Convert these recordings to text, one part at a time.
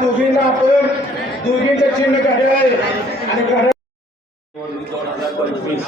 दोघींना आपण दोघींचं चिन्ह घड्याळ आहे आणि घड्याळ 2025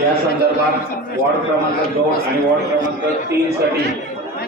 या संदर्भात वॉर्ड क्रमांक 2 आणि वॉर्ड क्रमांक 3 साठी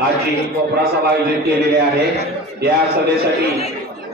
आजची कोपरा सभा आयोजित केलेली आहे। या सभेसाठी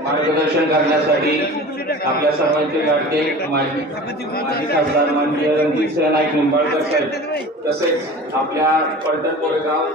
मार्गदर्शन करण्यासाठी आपल्या सर्वांचे लाडके माजी खासदार माननीय रणजितसिंह नाईक निंबाळकर साहेब तसेच आपल्या पलटण कोरेगाव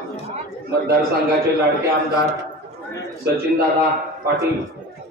मतदारसंघाचे लाडके आमदार सचिनदादा पाटील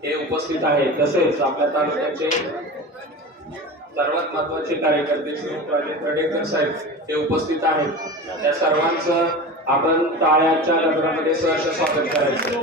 हे उपस्थित आहेत। तसेच आपल्या तालुक्याचे सर्वात महत्त्वाचे कार्यकर्ते श्री तडेकर साहेब हे उपस्थित आहेत। या सर्वांचं आपण टाळ्याच्या गजरामध्ये सहर्ष स्वागत करायचं।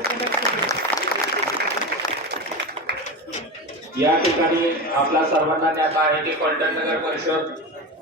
या ठिकाणी आपल्या सर्वांना ज्ञात आहे की पलटण नगर परिषद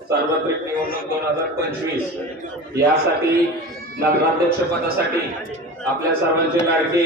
सार्वत्रिक निवडणूक 2025 यासाठी नगराध्यक्ष पदासाठी आपल्या सर्वांचे लाडके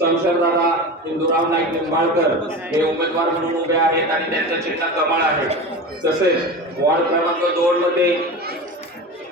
शमशेरदादा हिंदूराव नाईक निंबाळकर हे उमेदवार म्हणून उभे आहेत आणि त्यांचं चिन्ह कमळ आहे। तसेच वॉर्ड क्रमांक 2 मध्ये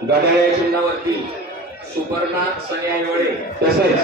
घड्याळ या चिन्हावरती सुपर्णा सनी आयवळे तसेच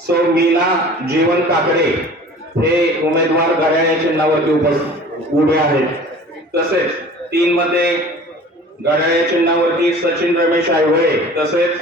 सौ मीना जीवन काकडे हे उमेदवार घड्याळ या चिन्हावरती उभे आहेत। तसेच 3 मध्ये घड्याळ या चिन्हावरती सचिन रमेश आयवळे तसेच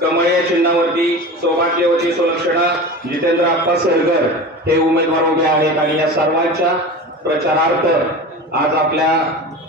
कमळ या चिन्हावरती सौभाग्यवती सुलक्षणा जितेंद्र आप्पा सरगर हे उमेदवार उभे आहेत। आणि या सर्वांच्या प्रचारार्थ आज आपल्या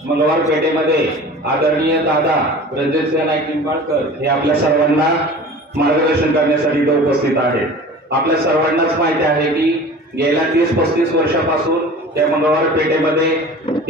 मंगळवार पेठेमध्ये आदरणीय दादा रणजितसिंह नाईक निंबाळकर हे आपल्या सर्वांना मार्गदर्शन करण्यासाठी इथे उपस्थित आहेत। आपल्या सर्वांनाच माहिती आहे की गेल्या 30-35 वर्षापासून त्या मंगळवार पेठेमध्ये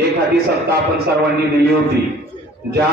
एखादी सत्ता आपण सर्वांनी दिली होती। ज्या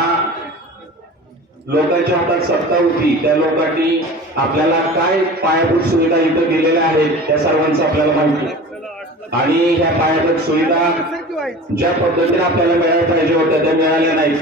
लोकांच्या हातात सत्ता होती त्या लोकांनी आपल्याला काय पायाभूत सुविधा इथं दिलेल्या आहेत त्या सर्वांचं आपल्याला माहिती आणि ह्या पायाभूत सुविधा ज्या पद्धतीने आपल्याला मिळायला पाहिजे होत्या त्या मिळाल्या नाहीत।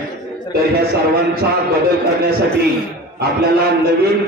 तर ह्या सर्वांचा बदल करण्यासाठी आपल्याला नवीन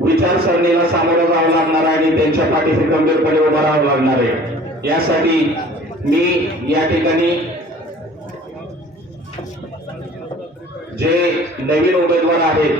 विचारसरणीला सामोरं जावं लागणार आहे आणि त्यांच्या पाठीशी खंबीरपणे उभं राहावं लागणार आहे। यासाठी मी या ठिकाणी जे नवीन उमेदवार आहेत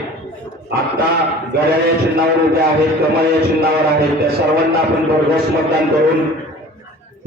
आता घड्याळ या चिन्हावर उभे आहेत कमळ या चिन्हावर आहेत त्या सर्वांना आपण भरघोस मतदान करून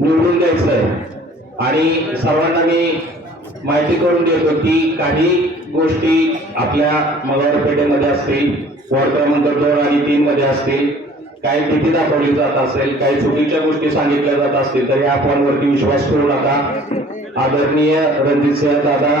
निवडून द्यायचं आणि सर्वांना मी माहिती करून देतो की काही गोष्टी आपल्या मंगळवार पेठेमध्ये असतील वॉर्ड क्रमांक 2 आणि 3 मध्ये असतील काही भीती दाखवली जात असेल काही चुकीच्या गोष्टी सांगितल्या जात असतील तर या अफवांवरती विश्वास ठेवू नका। आदरणीय रणजितसिंह दादा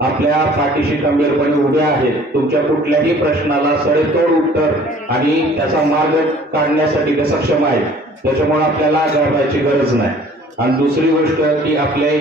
आपल्या पाठीशी खंबीरपणे उभे आहेत। तुमच्या कुठल्याही प्रश्नाला सडेतोड उत्तर आणि त्याचा मार्ग काढण्यासाठी ते सक्षम आहेत। त्याच्यामुळे आपल्याला घाबरायची गरज नाही। आणि दुसरी गोष्ट की आपले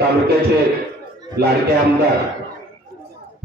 तालुक्याचे लाडके आमदार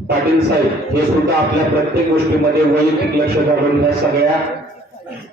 पाटील साहेब हे सुद्धा आपल्या प्रत्येक गोष्टीमध्ये वैयक्तिक लक्ष घालून या सगळ्या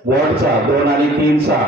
वॉर्डचा 2 आणि 3 चा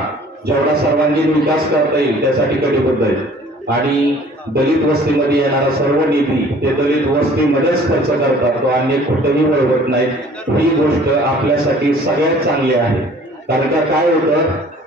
जेवढा सर्वांगीण विकास करता येईल त्यासाठी कटिबद्ध आहेत। आणि दलित वस्तीमध्ये येणारा सर्व निधी ते दलित वस्तीमध्येच खर्च करतात तो अन्य कुठेही वळवत नाही। ही गोष्ट आपल्यासाठी सगळ्यात चांगली आहे। कारण का काय होतं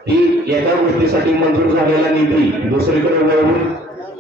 की एका गोष्टीसाठी मंजूर झालेला निधी दुसरीकडे वळवून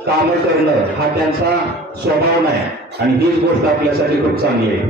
काम करणं हा त्यांचा स्वभाव नाही आणि हीच गोष्ट आपल्यासाठी खूप चांगली आहे।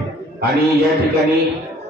आणि या ठिकाणी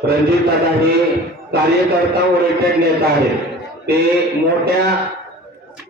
रणजित दादा हे कार्यकर्ता ओरिएंटेड नेता आहेत। ते मोठ्या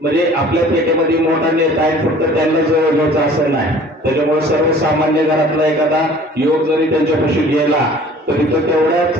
म्हणजे आपल्या पेठेमध्ये मोठा नेता आहे फक्त त्यांना जवळ घ्यायचं असं नाही। त्याच्यामुळे सर्वसामान्य घरातला एखादा युवक जरी त्यांच्यापाशी गेला तरी तो तेवढ्याच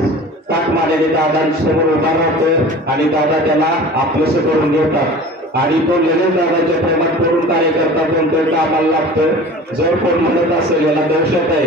ताक मानेने दादांसमोर उभा राहतो आणि दादा त्याला आपलंसं करून घेतात आणि तो लगेच दादाच्या प्रेमात पडून कार्यकर्ता कोणतरी कामाला लागतं। जर कोण म्हणत असेल याला दहशत आहे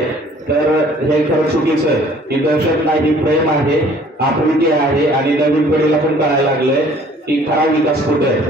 तर हे खरं चुकीचं ही दहशत नाही ही प्रेम आहे आपुलकी आहे। आणि नवीन पिढीला पण कळायला लागलंय की खरा विकास कुठे आहे।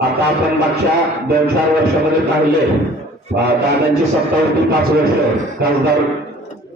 आता आपण मागच्या 2-4 वर्षामध्ये पाहिले दादांची सत्ता होती 5 वर्ष खासदार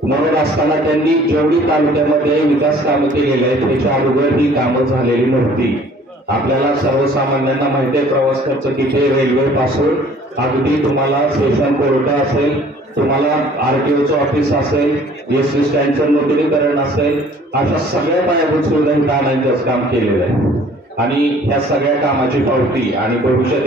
म्हणून असताना त्यांनी जेवढी तालुक्यामध्ये विकास कामं केलेली आहेत त्याच्या अगोदर ही कामं झालेली नव्हती। आपल्याला सर्वसामान्यांना माहिती आहे प्रवास खर्च किती रेल्वे पासून अगदी तुम्हाला स्टेशन कोर्ट असेल तुम्हाला आरटीओचं ऑफिस असेल एसटी स्टँडचं नूतनीकरण असेल अशा सगळ्या पायाभूत सुविधा इथं आणायचंच काम केलेलं आहे। आणि ह्या सगळ्या कामाची पावती आणि भविष्यात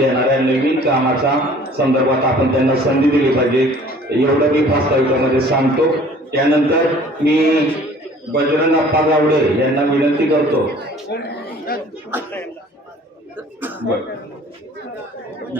येणाऱ्या नवीन कामाच्या संदर्भात आपण त्यांना संधी दिली पाहिजे एवढं मी प्रास्ताविकामध्ये सांगतो। त्यानंतर मी बजरंग अप्पा गावडे यांना विनंती करतो.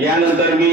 यानंतर मी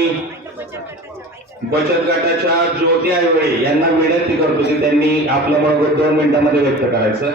बचत गटाच्या ज्योती आयवळे यांना विनंती करतो की त्यांनी आपलं मत 2 मिनिटांमध्ये व्यक्त करायचं.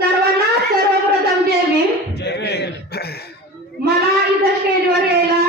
सर्वांना सर्वप्रथम जय भीम. मला इथं स्टेजवर यायला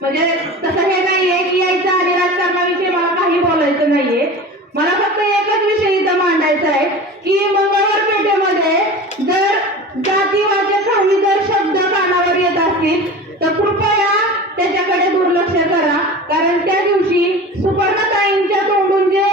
म्हणजे तसं हे नाहीये की यायचं आणि राजकारणाविषयी मला काही बोलायचं नाहीये. मला फक्त एकच विषय इथं मांडायचा आहे की मंगळवार पेठेमध्ये जर जातीवाचे काही जर शब्द कानावर येत असतील तर कृपया त्याच्याकडे दुर्लक्ष करा. कारण त्या दिवशी सुपर्णाताईंच्या तोंडून जे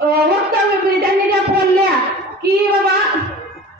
वक्तव्य त्यांनी ज्या बोलल्या की बाबा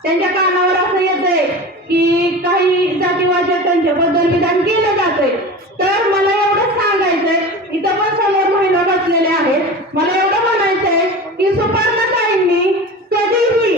त्यांच्या कानावर असं येतंय की काही जातीवाचक त्यांच्याबद्दल विधान केलं जातंय. तर मला एवढंच सांगायचंय, इथं पण समोर महिला बसलेले आहेत, मला एवढं म्हणायचंय की सुपर्णाताईंनी कधीही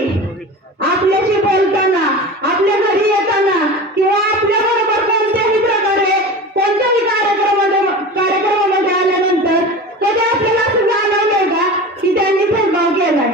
आपल्याशी बोलताना, आपल्या घरी येताना किंवा आपल्या बरोबर कोणत्याही प्रकारे कोणत्याही कार्यक्रमामध्ये आल्यानंतर कधी आपल्याला असं जाणवलंय का की त्यांनी भेदभाव केलाय?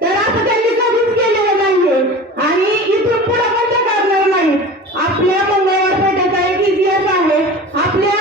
तर असं त्यांनी कधीच केलेलं नाहीये आणि इथून पुढे पण ते करणार नाही. आपल्या मंगळवार पेठेचा एक इतिहास आहे. आपल्या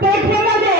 पेठेमध्ये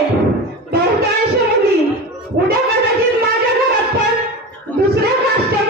बहुतांश मुली, उद्या कदाचित माझ्या घरात पण दुसऱ्या कास्टच्या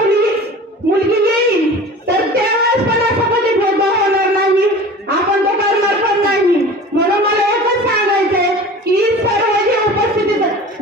मुलगी येईल तर त्यावेळेस पण असं कधी भेदभाव होणार नाही, आपण तो करणार पण नाही. म्हणून मला एकच सांगायचंय की सर्व जे उपस्थित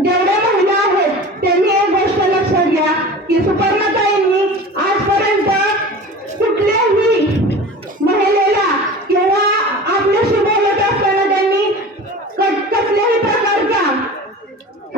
जेवढ्या महिला आहेत त्यांनी एक गोष्ट लक्षात घ्या की सुपर्णाताईंनी आजपर्यंत कुठल्याही महिलेला किंवा आपल्याशी बोलत असताना त्यांनी कसल्याही प्रकारचा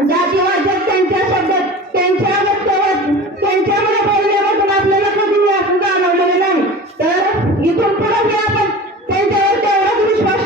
जातीवाचक त्यांच्या शब्दात त्यांच्या वक्तव्यात त्यांच्यामध्ये बोलण्यापासून आपल्याला कधीही असं जाणवलेलं नाही. तर इथून पुढे आपण त्यांच्यावर तेवढाच विश्वास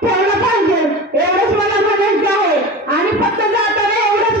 ठेवला पाहिजे, एवढंच मला म्हणायचं आहे. आणि फक्त जाताना एवढंच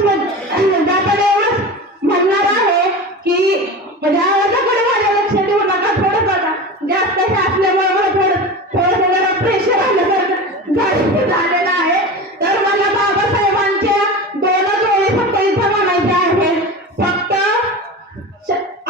म्हणणार आहे की म्हणजे आवाजाकडे माझ्या लक्ष देऊ नका. थोडं बघा, जास्त हे असल्यामुळे मला थोडंसं जरा प्रेशर आल्यासारखं झालेलं आहे. तर मला बाबासाहेबांच्या 2 ओळी फक्त इथं म्हणायच्या आहेत. फक्त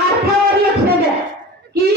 अर्थावर लक्ष द्या की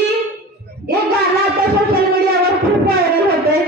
एक गाणं आता सोशल मीडियावर खूप व्हायरल होतंय,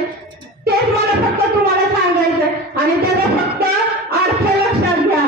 तेच मला फक्त तुम्हाला सांगायचंय आणि त्याचा फक्त अर्थ लक्षात घ्या.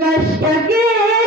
कष्ट केले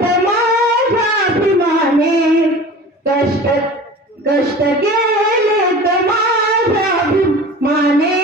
तर माझ्या अभिमाने, कष्ट केले तर माझ्या अभिमाने,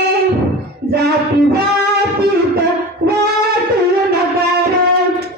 जाती जातीत वाटू नका रे,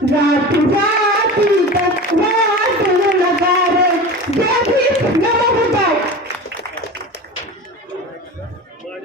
जाती जातीत वाटू नका रे. जय भीम, नमो बुद्धाय.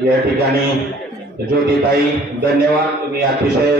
या ठिकाणी ज्योतिताई धन्यवाद. तुम्ही अतिशय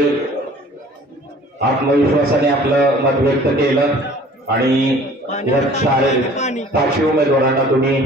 आत्मविश्वासाने आपलं मत व्यक्त केलं आणि या शाळेत 5 उमेदवारांना तुम्ही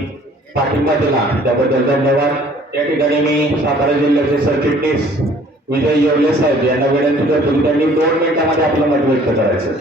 पाठिंबा दिला त्याबद्दल धन्यवाद. या ठिकाणी मी सातारा जिल्ह्याचे सरचिटणीस विजय येवले साहेब यांना विनंती करतो की त्यांनी 2 मिनिटांमध्ये आपलं मत व्यक्त करायचं.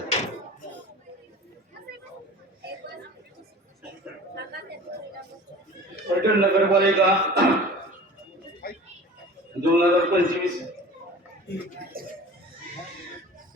पैठण नगरपालिका 2025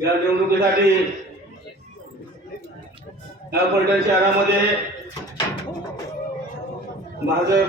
या निवडणुकीसाठी या पैठण शहरामध्ये भाजप,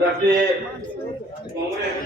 राष्ट्रीय काँग्रेस,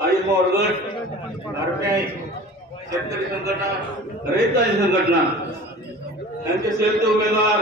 आयुष गट, भारतीय शेतकरी संघटना, रहित संघटना यांचे संयुक्त उमेदवार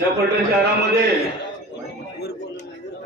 या पैठण शहरामध्ये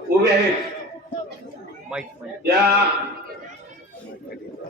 उभे आहेत. या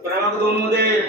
प्रभाग 2 मध्ये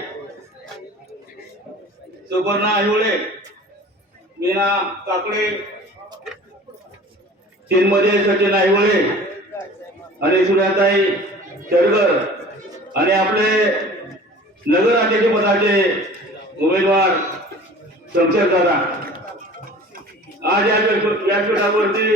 सुपर्णा आयवळे, मीना काकडे, 3 मध्ये सचिन आयवळे आणि सुरेताई चडकर आणि आपले नगर अध्यक्ष पदाचे उमेदवार शमशेर दादा. आज या व्यासपीठावरती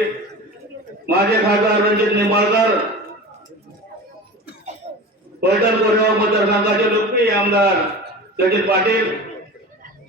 माझे खासदार रणजित निंबाळकर, पैठण कोरेगाव मतदारसंघाचे लोकप्रिय आमदार सचिन पाटील,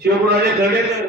शिवपुराजे खर्डेकर,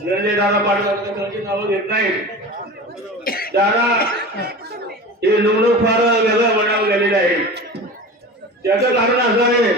रणजित दादा पाटील त्यांची नावं घेत नाहीत. दादा हे निवडणूक फार वेगळं बनाव गेलेले आहे. त्याचं कारण असं आहे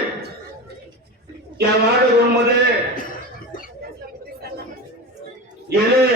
त्या वार्ड 2 मध्ये गेले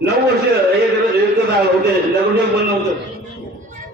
9 वर्ष एक होते, नगरसेवक बंद नव्हतं.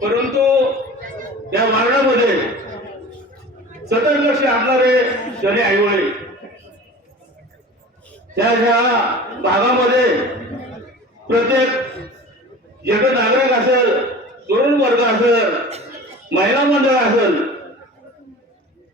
परंतु त्या वार्डामध्ये सतत लक्ष असणारे शनी आईवडील, त्या भागामध्ये प्रत्येक ज्येष्ठ नागरिक असेल, तरुण वर्ग असेल, महिला मंडळ असेल,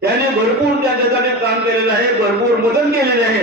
त्याने भरपूर त्याच्यासाठी काम केलेलं आहे, भरपूर मदत केलेली आहे.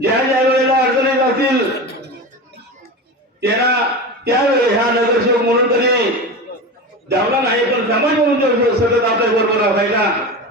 ज्या ज्या वेळेला अडचणीत असतील त्यांना त्यावेळी ह्या नगरसेवक म्हणून तरी धावला नाही, पण समाज म्हणून सतत आपल्या बरोबर असायचा,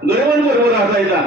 गरिबांबरोबर असायचा.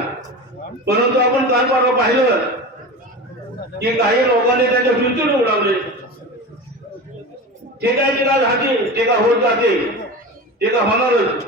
परंतु आपण काल परवा पाहिलं की काही लोकांनी त्यांच्या फ्युचर उडवले. ते काय टीका झाली, टीका होत जाते, टीका होणारच.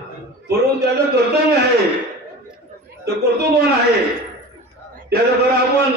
परंतु त्याचं कर्तव्य आहे, तर कर्तृत्ववान आहे, त्याचं खरं आपण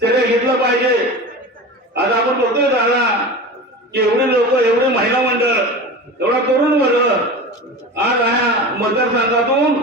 श्रेय घेतलं पाहिजे. आज आपण बघतोय झाला की एवढे लोक, एवढे महिला मंडळ, एवढा तरुण वर्ग आज ह्या मतदारसंघातून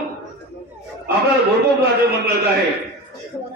आपल्याला भरपूर राज्य मंडळात आहे.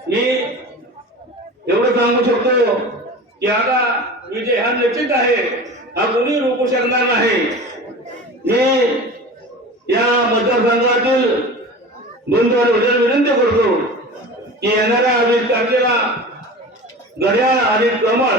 मी एवढं सांगू शकतो की आता विजय हा निश्चित आहे, हा कोणी रोखू शकणार नाही. मी या मतदारसंघातील बंधूंना विनंती करतो की येणाऱ्या 20 तारखेला घड्याळ आणि कमळ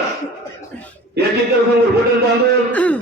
याची तर उद्घाटन बांधून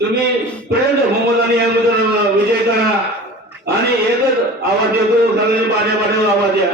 तुम्ही पर्यंत बहुमत आणि यामध्ये विजय करा. आणि एकच आवाज येतो, सगळे पाण्यावर आवाज द्या.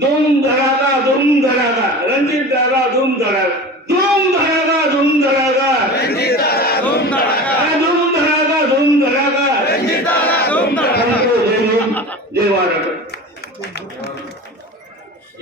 धूम धडाका, धूम धडाका, रणजित दादा धूम धडाका, धूम धडाका, धूम धडाका, रणजित दादा धूम धडाका, धूम धडाका, धूम धडाका, रणजित दादा धूम धडाका. जय महाराष्ट्र.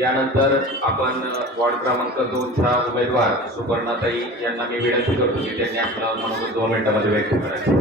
यानंतर आपण वॉर्ड क्रमांक 2 च्या उमेदवार सुपर्णाताई यांना मी विनंती करतो की त्यांनी आपलं म्हणून 2 मिनिटांमध्ये व्यक्त करायचं.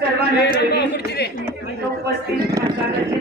सर्वांना इथं उपस्थित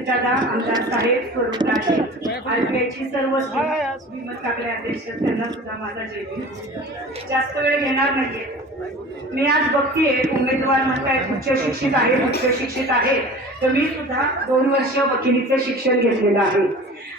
दादा आमदार साहेब स्वरूपराजे, आरपीआयची सर्व विमत काकडे अध्यक्ष, त्यांना सुद्धा माझा जय. जास्त वेळ घेणार नाहीये. मी आज बघतीये उमेदवार म्हणताय उच्च शिक्षित आहे, उच्च शिक्षित आहे, तर मी सुद्धा 2 वर्ष वकिलीचे शिक्षण घेतलेलं आहे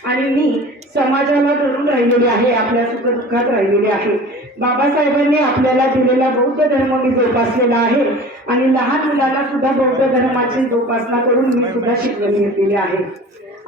आणि मी समाजाला धरून राहिलेले आहे, आपल्या सुखदुःखात राहिलेले आहे. बाबासाहेबांनी आपल्याला दिलेला बौद्ध धर्म मी जोपासलेला आहे आणि लहान मुलांना सुद्धा बौद्ध धर्माची जोपासना करून मी सुद्धा शिकवण घेतलेली आहे.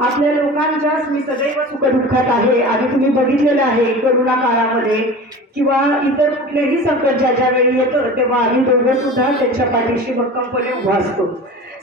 आपल्या लोकांच्याच मी सदैव सुखदुःखात आहे आणि तुम्ही बघितलेलं आहे करोना काळामध्ये किंवा इतर कुठलेही संकट ज्या वेळी येतं तेव्हा आम्ही दोघं सुद्धा त्यांच्या पाठीशी भक्कमपणे उभा असतो.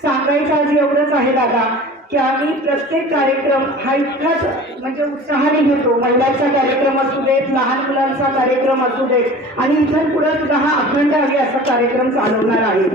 सांगायचं आज एवढंच आहे दादा की आम्ही प्रत्येक कार्यक्रम हा इतकाच म्हणजे उत्साहाने घेतो. महिलांचा कार्यक्रम असू देत, लहान मुलांचा कार्यक्रम असू देत आणि इथून पुढे सुद्धा हा अखंड आम्ही असा कार्यक्रम चालवणार आहे.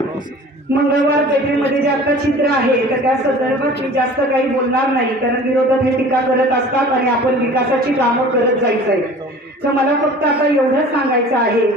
मंगळवार पेठेमध्ये जे आता चित्र आहे तर त्या संदर्भात मी जास्त काही बोलणार नाही, कारण विरोधक हे टीका करत असतात आणि आपण विकासाची कामं करत जायचं आहे. तर मला फक्त आता एवढंच सांगायचं आहे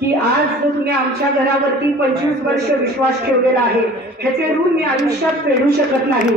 की आज जो तुम्ही आमच्या घरावरती 25 वर्ष विश्वास ठेवलेला आहे ह्याचे ऋण मी आयुष्यात फेडू शकत नाही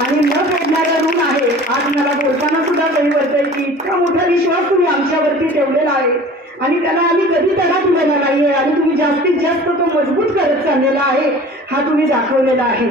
आणि न फेडणारं ऋण आहे. आज मला बोलताना सुद्धा काही वाटतंय की इतका मोठा विश्वास तुम्ही आमच्यावरती ठेवलेला आहे आणि त्याला आम्ही कधी तडा दिलेला नाहीये आणि तुम्ही जास्तीत जास्त तो मजबूत करत चाललेला आहे, हा तुम्ही दाखवलेला आहे.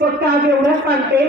फक्त आज एवढंच सांगते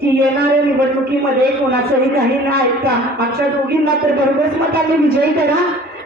की येणाऱ्या निवडणुकीमध्ये कोणाचंही काही न ऐकता आमच्या दोघींना तर भरघोस मताने विजयी करा,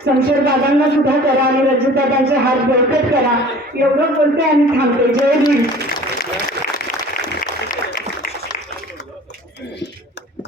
शमशेर दादांना सुद्धा करा आणि रणजितदादांचे हात बळकट करा. एवढं बोलते आणि थांबते. जय भीम.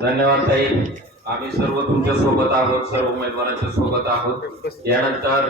धन्यवाद ताई. आम्ही सर्व तुमच्या सोबत आहोत, सर्व उमेदवारांच्या सोबत आहोत. यानंतर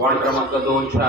वॉर्ड क्रमांक 2 च्या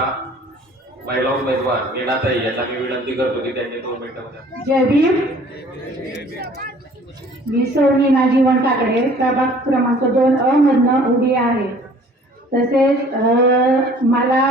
महिला उमेदवार मीनाताई यांना मी विनंती करतो की त्यांनी 2 मिनिटांमध्ये. जय भीम. मी सौ मीना जीवन टाकडे, प्रभाग क्रमांक 2 अ मधनं उभी आहे. तसेच मला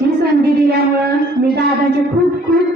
ही संधी दिल्यामुळं मी दादांचे खूप खूप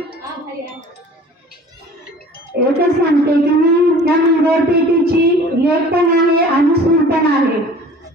एकच सांगते की मी त्या मंगळ पेटीची लेख पण आहे आणि सूर पण आहे.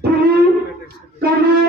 तुम्ही कमळ,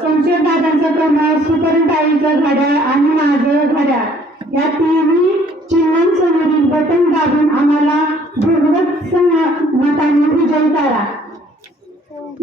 शमशेर दादांचं कमळ, सुपर्णताईचं घड्याळ आणि माझं घड्याळ या तिन्ही चिन्हांसमोरील बटन दाबून आम्हाला भरघोस मताने विजयी करा.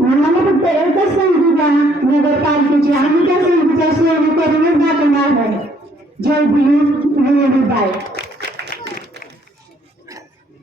आम्हाला फक्त एकच संधी द्या नगरपालिकेची, आम्ही त्या संधीचा सेवा करूनच दाखवणार. बाय.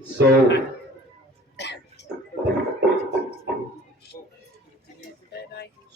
सो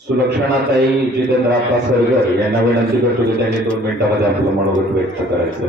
सुलक्षणाताई जितेंद्र सरगर यांना विनंती करतो की त्यांनी 2 मिनिटांमध्ये आपलं मनोगत व्यक्त करायचं.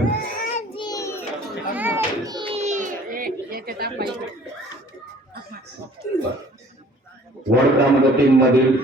वॉर्ड क्रमांक 3 मधील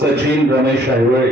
सचिन रमेश हायवे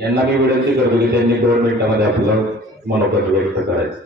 यांना मी विनंती करतो की त्यांनी 2 मिनिटांमध्ये आपलं मनोगत व्यक्त करायचं.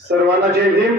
सर्वांना जय भीम.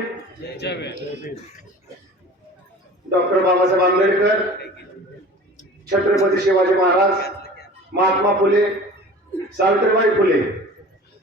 डॉक्टर बाबासाहेब आंबेडकर, छत्रपती शिवाजी महाराज, महात्मा फुले, सावित्रीबाई फुले,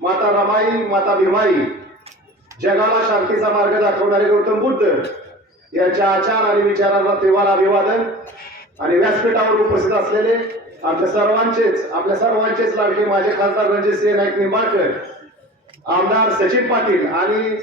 माता रमाई, माता भीमाई, जगाला शांतीचा मार्ग दाखवणारे गौतम बुद्ध यांच्या आचार आणि विचारांना तेव्हा अभिवादन. आणि व्यासपीठावर उपस्थित असलेले आपल्या सर्वांचेच लाडके माझे खासदार रणजितसिंह नाईक निंबाळकर, आमदार सचिन पाटील आणि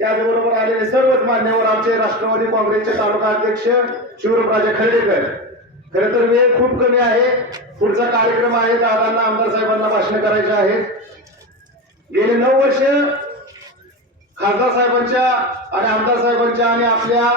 त्याचबरोबर आलेले सर्वच मान्यवर आमचे राष्ट्रवादी काँग्रेसचे तालुका अध्यक्ष शिवरामराजे खर्डेकर. खरं तर वेळ खूप कमी आहे, पुढचा कार्यक्रम आहे, दादांना आमदार साहेबांना भाषण करायचे आहे. गेले 9 वर्ष खासदार साहेबांच्या आणि आमदार साहेबांच्या आणि आपल्या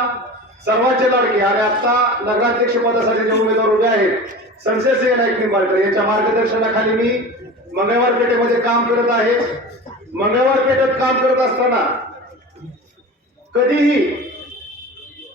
सर्वांचे लाडके आणि आता नगराध्यक्ष पदासाठी जे उमेदवार उभे आहेत रणजितसिंह नाईक निंबाळकर यांच्या मार्गदर्शनाखाली मी मंगळवार पेठेमध्ये काम करत आहे. मंगळवार पेठेत काम करत असताना कधीही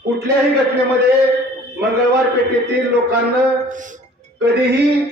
कुठल्याही घटनेमध्ये मंगळवार पेठेतील लोकांना कधीही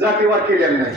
जातीवाद केलेला नाही.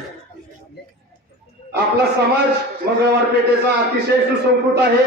आपला समाज मंगळवार पेठेचा अतिशय सुसंस्कृत आहे.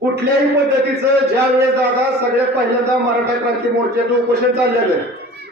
कुठल्याही पद्धतीचं ज्या वेळेस दादा सगळ्यात पहिल्यांदा मराठा क्रांती मोर्चाचं उपोषण चाललेलं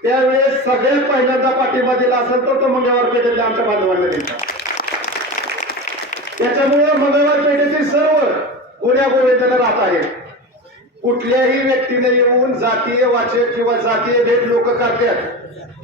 त्यावेळेस सगळ्यात पहिल्यांदा पाठिंबा दिला असेल तर तो मंगळवार पेठेतल्या आमच्या बांधवांना दिला. त्याच्यामुळे मंगळवार पेठेतील सर्व गुन्ह्या गोविंदाने राहत आहेत. कुठल्याही व्यक्तीने येऊन जातीय वाचक किंवा जातीय भेद लोक करतात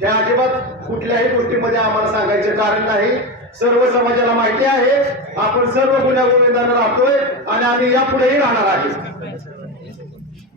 हे अजिबात कुठल्याही गोष्टीमध्ये आम्हाला सांगायचे कारण नाही. सर्व समाजाला माहिती आहे आपण सर्व गुन्ह्या गोविंदाने राहतोय आणि आम्ही यापुढेही राहणार आहे.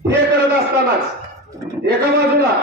हे करत असतानाच एका बाजूला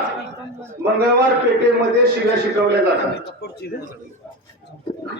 मंगळवार पेठेमध्ये शिव्या शिकवल्या जातात.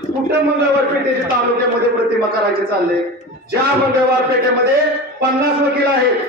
कुठं मंगळवार पेठेच्या तालुक्यामध्ये प्रतिमा करायचे चालले? ज्या मंगळवार पेठेमध्ये 50 वकील आहेत,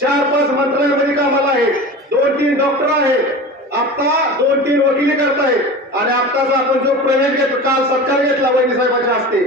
4-5 मंत्रालयामध्ये कामाला आहेत, 2-3 डॉक्टर आहेत, आता 2-3 वकिली करतायत आणि आताच आपण जो प्रवेश घेतो काल सत्कार घेतला वहिनी साहेबांच्या हस्ते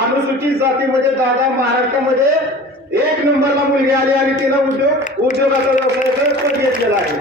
अनुसूचित जातीमध्ये दादा महाराष्ट्रामध्ये 1 नंबरला मुलगी आली आणि तिनं उद्योगाचा व्यवसाय पद घेतलेला आहे.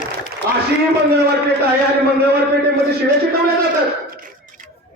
अशी मंगळवार पेठ आहे आणि मंगळवार पेठेमध्ये शिव्या शिकवल्या जातात.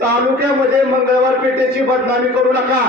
तालुक्यामध्ये मंगळवार पेठेची बदनामी करू नका.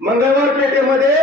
मंगळवार पेठेमध्ये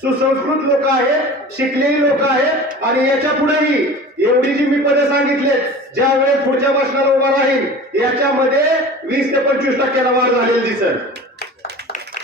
सुसंस्कृत लोक आहेत, शिकलेली लोक आहेत आणि याच्या पुढेही एवढी जी मी पदे सांगितलेत ज्या वेळेस पुढच्या भाषणाला उभा राहील याच्यामध्ये 20 ते 25% वाढ झालेली दिसत.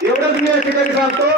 एवढंच मी या ठिकाणी सांगतो.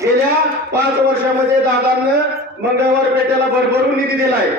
गेल्या 5 वर्षामध्ये दादांना मंगळवार पेठेला भरभरून निधी दिलाय.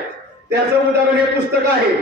त्याचं उदाहरण हे पुस्तक आहे.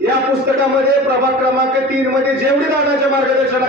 या पुस्तकामध्ये प्रभाग क्रमांक 3 मध्ये जेवढी दादाच्या मार्गदर्शना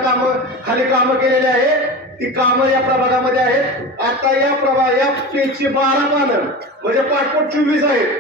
खाली कामं केलेली आहे ती कामं या प्रभागामध्ये आहेत. आता या पेजची 12 पानं म्हणजे पाठपोट 24 आहेत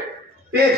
पेज.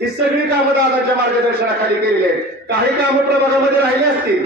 ही सगळी कामं दादाच्या मार्गदर्शनाखाली केलेली आहेत. काही कामं प्रभागामध्ये राहिली असतील.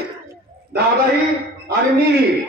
दादाही आणि मीही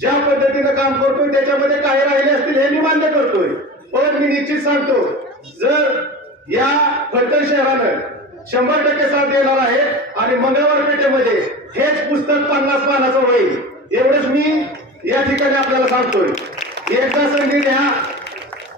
ज्या पद्धतीनं काम करतोय त्याच्यामध्ये काही राहिले असतील हे मी मान्य करतोय. पण मी निश्चित सांगतो जर या फलटण शहरानं 100% साथ देणार आहे आणि मंगळवार पेठेमध्ये हेच पुस्तक 50 पानाचं होईल एवढंच मी या ठिकाणी आपल्याला सांगतोय. एकदा संधी द्या.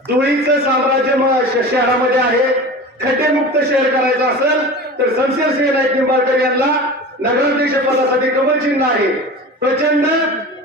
धुळीचं साम्राज्य शहरामध्ये आहे. खड्डेमुक्त शहर करायचं असेल तर रणजितसिंह नाईक निंबाळकर यांना नगराध्यक्ष पदासाठी कमळ चिन्ह आहे. प्रचंड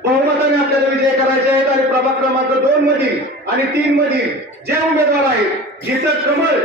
बहुमताने आपल्याला विजय करायचे आहेत आणि प्रभाग क्रमांक 2 मधील आणि 3 मधील जे उमेदवार आहेत जिथं कमळ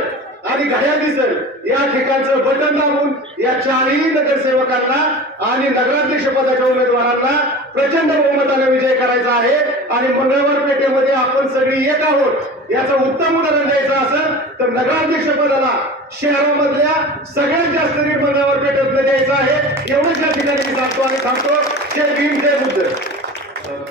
आणि घड्याळ दिसेल या ठिकाणचं बटन दाबून या 4ही नगरसेवकांना आणि नगराध्यक्ष पदाच्या उमेदवारांना प्रचंड बहुमताने विजय करायचा आहे. आणि मंगळवार पेठेमध्ये आपण सगळी एक आहोत याचं उत्तम उदाहरण द्यायचं असेल तर नगराध्यक्ष पदाला शहरामधल्या सगळ्यात जास्त रीड मंगळवार पेठेतलं द्यायचं आहे. एवढंच या ठिकाणी मी सांगतो आणि सांगतो जय भीम जय बुद्ध.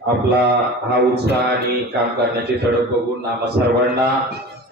आपला हा उत्साह आणि काम करण्याची तडक बघून आम्हा सर्वांना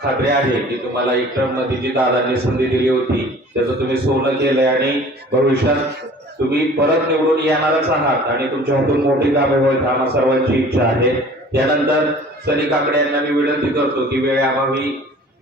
खात्री आहे की तुम्हाला एक टर्म मध्ये जी दादांनी संधी दिली होती त्याचं तुम्ही सोनं केलंय आणि भविष्यात तुम्ही परत निवडून येणारच आहात आणि तुमच्या हातून मोठी कामे होईल आम्हा सर्वांची इच्छा आहे. त्यानंतर सनी काकडे यांना मी विनंती करतो की वेळेअभावी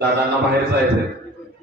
दादांना बाहेर जायचंय,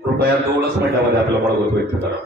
कृपया 2च मिनिटांमध्ये आपलं मनोगत व्यक्त करा.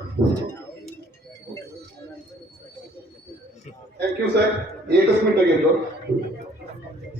Thank you sir. 1च मिनिट घेतो.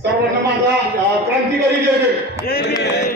सर्वांना माझा क्रांतिकारी जय जय.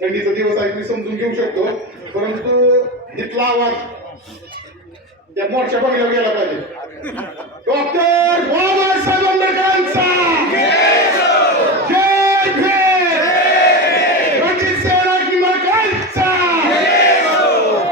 थंडीचा दिवस आहे मी समजून घेऊ शकतो, परंतु इथला आवाज त्या मोर्चा बघायला गेला पाहिजे. डॉक्टर बाबासाहेब आंबेडकरांचा जय भीम. रणजित सेना निंबाळकरांचा,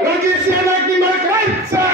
रणजित सेना निंबाळकरांचा.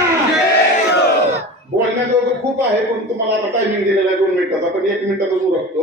बोलण्याजोगं खूप आहे, पण तुम्हाला आता टायमिंग दिलेला आहे 2 मिनिटाचा, पण 1 मिनिटातच उरकतो.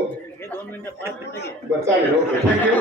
बरं चालेल, ओके, थँक्यू.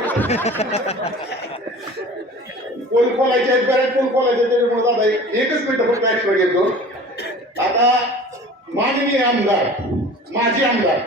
पोल खोलायचे आहेत, बऱ्याच पोल खोलायचे, त्याच्यामुळे दादा 1च मिनिट फक्त एक्स्ट्रा घेतो. आता माननीय आमदार, माजी आमदार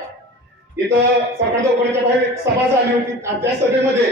इथं सरकार दवाखान्याच्या बाहेर सभा झाली होती आणि त्या सभेमध्ये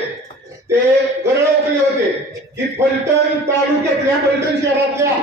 ते गरळ ओकले होते की फलटण तालुक्यातल्या, फलटण शहरातल्या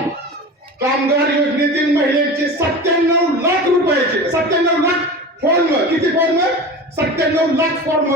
कामगार योजनेतील महिलांचे 97 लाख रुपयाचे, 97 लाख फॉर्म, किती फॉर्म? 97 लाख फॉर्म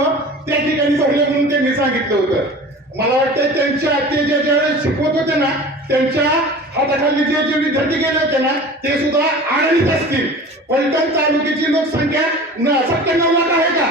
त्या ठिकाणी भरले म्हणून त्यांनी सांगितलं होतं. मला वाटतं त्यांच्या ते ज्यावेळेस शिकवत होते ना, त्यांच्या हाताखाली जे विद्यार्थी गेले होते ना, ते सुद्धा आळणीत असतील. फलटण तालुक्याची लोकसंख्या 97 लाख आहे का?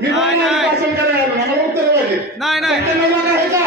मी भाषण करायला आलो ना, मला उत्तर पाहिजे. 97 लाख आहे का?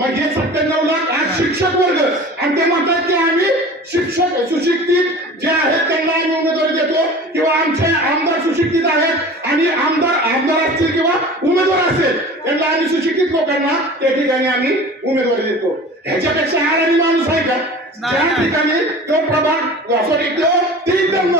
मग हे 97 लाख आज शिक्षक वर्ग, आणि ते म्हणतात की आम्ही शिक्षक सुशिक्षित जे आहेत त्यांना आम्ही उमेदवारी देतो, किंवा आमचे आमदार सुशिक्षित आहेत आणि आमदार असतील किंवा उमेदवार असेल त्यांना आम्ही सुशिक्षित लोकांना त्या ठिकाणी आम्ही उमेदवारी देतो. ह्याच्यापेक्षा आळणी माणूस आहे का? त्या ठिकाणी तो प्रभाग, सॉरी, तो 3 टर्म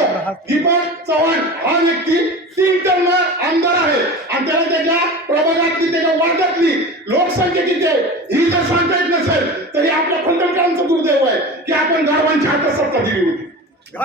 दीपक चव्हाण हा व्यक्ती 3 टर्म आमदार आहे आणि त्याला त्याच्या प्रभागातली, त्याच्या वार्डातली लोकसंख्या किती आहे ही जर सांगता येत नसेल तरी आपल्या फलटणकरांचं दुर्दैव आहे की आपण गाढवांच्या हातात सत्ता दिली होती. या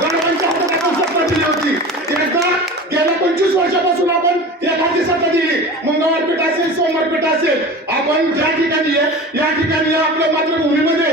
गाढवांच्या हातात आपण सत्ता दिली होती. एकदा गेल्या 25 वर्षापासून आपण एखादी सत्ता दिली, मंगळवारपेठ असेल, सोमवारपेठ असेल, आपण ज्या ठिकाणी या ठिकाणी आपल्या मातृभूमीमध्ये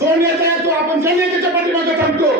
जो नेता आहे तो आपण ज्या नेत्याच्या पाठीमागे थांबतो,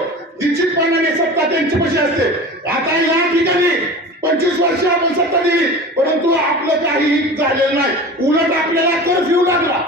निश्चितपणाने सत्ता त्यांच्यापाशी असते. आता या ठिकाणी 25 वर्ष आपण सत्ता दिली, परंतु आपलं काही झालेलं नाही. उलट आपल्याला कर्फ्यू लागला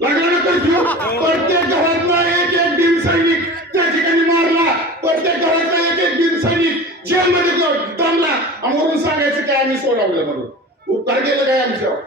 ना, कर्फ्यू. प्रत्येक घरातला एक भीम सैनिक त्या ठिकाणी मारला, प्रत्येक घरातला एक भीम सैनिक जेलमध्ये दमला, आणि वरून सांगायचं काय आम्ही सोडवलं म्हणून. उपकार केलं काय आमच्यावर?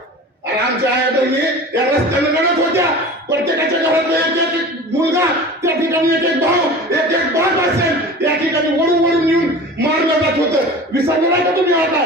आणि आमच्या आया बहिणी या रस्त्याने लढत होत्या. प्रत्येकाच्या घरातला एक मुलगा, त्या ठिकाणी एक भाऊ, एक बाप असेल, या ठिकाणी वळून येऊन मारलं जात होतं. विसरलं नाही का तुम्ही? आता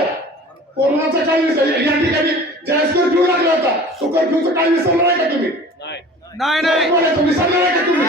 कोरोनाचा काय विसर, या ठिकाणी ज्यावेळेस कर्फ्यू लागला होता, तो कर्फ्यूचा काय विसरलं नाही का तुम्ही? नाही विसरलं नाही का तुम्ही?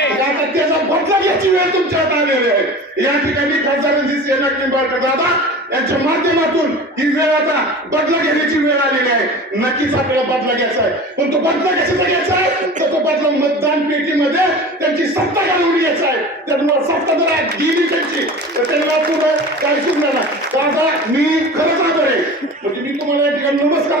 आता त्याचा बदला घ्यायची वेळ तुमच्या हातात आलेली आहे. या ठिकाणी खासदार रणजित सेना निंबाळकर दादा यांच्या माध्यमातून ही वेळ आता बदला घेण्याची वेळ आलेली आहे. नक्कीच आपल्याला बदला घ्यायचा आहे, पण तो बदला कशाचा घ्यायचा आहे? तर तो बदला मतदान पेटीमध्ये त्यांची सत्ता घालून घ्यायचा आहे. त्यामुळे सत्ता जर गेली त्यांची तर त्यांना पुढे काही सुचणार नाही. दादा मी खरंच आभार आहे, म्हणजे मी तुम्हाला या ठिकाणी नमस्कार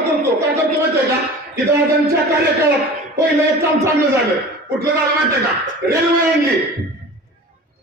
करतो. का करतो माहितीये का? की दादांच्या कार्यकाळात पहिलं एक काम चांगलं झालं. कुठलं झालं माहितीये का? रेल्वे आणली.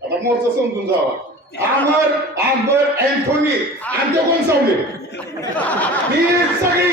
आता मोर्चा समजून जावा. आमर, अकबर, अँथोनी आणि ते गोंसावले ही सगळी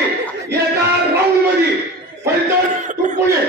एका राऊंड मध्ये, फलटण टू पुणे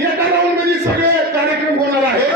एका राऊंड मध्ये सगळे कार्यक्रम होणार आहे.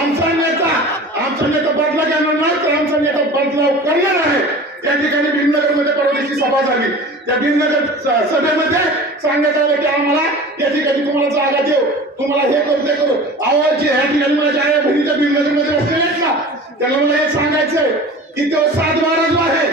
आमचा नेता बदला घेणार नाही, तर आमचा नेता बदलाव करणार आहे. त्या ठिकाणी भीमनगर मध्ये परवाची सभा झाली. त्या भीमनगर सभेमध्ये सांगण्यात आलं की आम्हाला या ठिकाणी तुम्हाला जागा देऊ, तुम्हाला हे करू ते करू. आवाज या ठिकाणी माझ्या आई बहिणीच्या भीमनगर मध्ये बसलेले आहेत ना, त्यांना मला हे सांगायचंय की तो 7/12 जो आहे,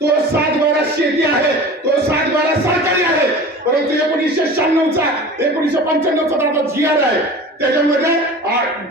तो 7/12 शेती आहे, तो 7/12 सरकारी आहे. परंतु 1996चा 1995चा आता GR आहे, त्याच्यामध्ये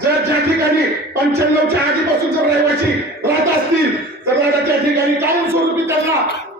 जर ज्या ठिकाणी 95च्या आधीपासून जर रहिवासी राहत असतील तर आता त्या ठिकाणी कायम स्वरूपी त्यांना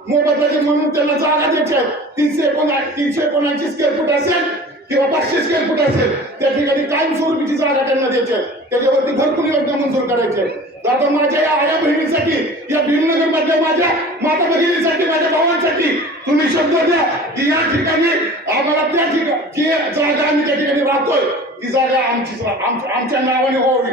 मोबदल्याचे म्हणून त्यांना जागा द्यायच्या. 379 स्क्वेअर फूट असेल किंवा 500 स्क्वेअर फूट असेल त्या ठिकाणी कायमस्वरूपीची जागा त्यांना द्यायची आहे. त्याच्यावरती भरपूर योजना मंजूर करायची आहे. आता माझ्या या आया बहिणीसाठी, या भीमनगर मधल्या माझ्या माता भगिनीसाठी, माझ्या भावांसाठी तुम्ही शब्द द्या की या ठिकाणी आम्हाला त्या ठिकाणी जी जागा आम्ही त्या ठिकाणी राहतोय ती जागा आमच्या नावाने व्हावी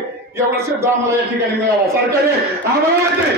एवढा शब्द आम्हाला या ठिकाणी मिळावा. सरकारने आम्हाला वाटतंय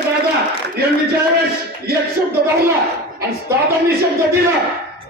दादा यांनी ज्यावेळेस एक शब्द धरला आणि दादांनी शब्द दिला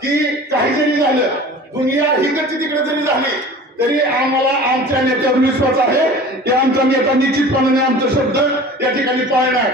की काही जरी झालं, दुनिया इकडची तिकडे जरी झाली तरी आम्हाला आमच्या नेत्यावर विश्वास आहे की आमचा नेता निश्चितपणाने आमचा शब्द या ठिकाणी पाळणार.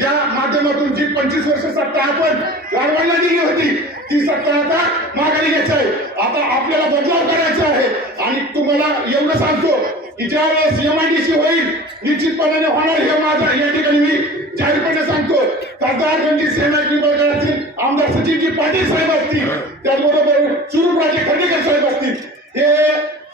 या माध्यमातून जी 25 वर्ष सत्ता आपण गाडवायला दिली होती ती सत्ता आता माघारी घ्यायची आहे. आता आपल्याला बदलाव करायचा आहे आणि तुम्हाला एवढं सांगतो की ज्या वेळेस MIDC होईल निश्चितपणाने होणार हे माझा या ठिकाणी मी जाहीरपणे सांगतो. खासदार रणजित सिंह विभागातील आमदार सचिनजी पाटील साहेब असतील, त्याचबरोबर सुरूपराजे खंडेकर साहेब असतील, हे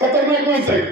खतरनाक माणसं आहेत.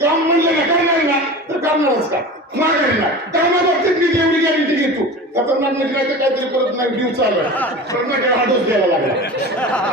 काम म्हणलं ना करणार ना तर करणारच का माघारी ना कामाबाबतीत मी एवढी गॅरंटी घेतो. खतरनाक म्हणजे नाही तर काहीतरी परत नाही दिवस चालू हा डोस द्यायला लागला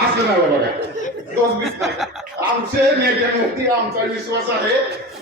असं नाही बघा. डोस बीस नाही. आमचे नेत्यांवरती आमचा विश्वास आहे.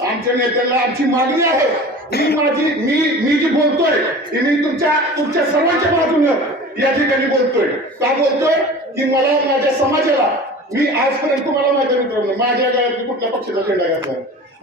आमच्या नेत्यांना आमची मागणी आहे. मी जी बोलतोय ती मी तुमच्या सर्वांच्या बाजूनं या ठिकाणी बोलतोय. का बोलतोय की मला माझ्या समाजाला मी आजपर्यंत तुम्हाला माहिती आहे मित्रांनो माझ्या गावात कुठल्या पक्षाचा झेंडा घातला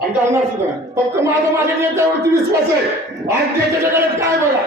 आणि घालणार सुद्धा नाही. फक्त माझ्या नेत्यावरती विश्वास आहे. आज त्याच्याकडे काय बघा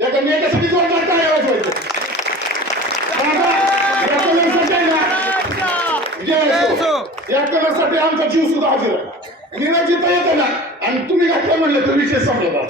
त्या नेत्यासाठी जोरदार काय आवाज व्हायचं या कलरसाठी आमचा जीव सुद्धा हजर आहे. निळं जिथं येतं ना आणि तुम्ही घातलं म्हणलं तर विषय संपला.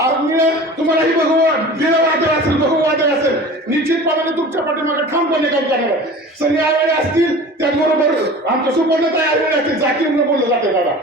आज निळं तुम्हालाही निळं वादळ असेल बघू वादळ असेल निश्चितपणाने तुमच्या पाठीमागे ठामपणे काम करणार आहे. सनी आवाडे असतील त्याचबरोबर आमच्या सुपर्णताई आवाडे असतील जातीवरून बोललं जाते दादा.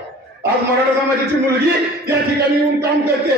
आज मराठा समाजाची मुलगी या ठिकाणी येऊन काम करते.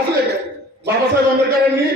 असले बाबासाहेब आंबेडकरांनी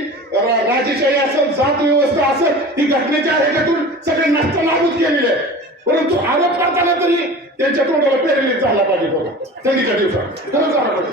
राजेशाही असेल जात व्यवस्था असेल ही घटनेच्या ह्याच्यातून सगळे नष्ट नाबूद केलेले आहे. परंतु आरोप करताना तरी त्यांच्या तोंडाला पेरणी झाला पाहिजे बघा थंडीच्या दिवसात खरंच झाला पाहिजे.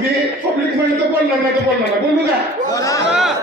मी पब्लिक मध्ये तर बोलणार नाही तर बोलणार बोलू का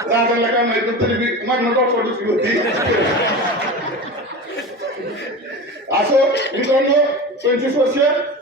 दादाला काय माहिती तरी मी मागणं डॉक्टर दुसरी होती. असो मित्रांनो 25 वर्ष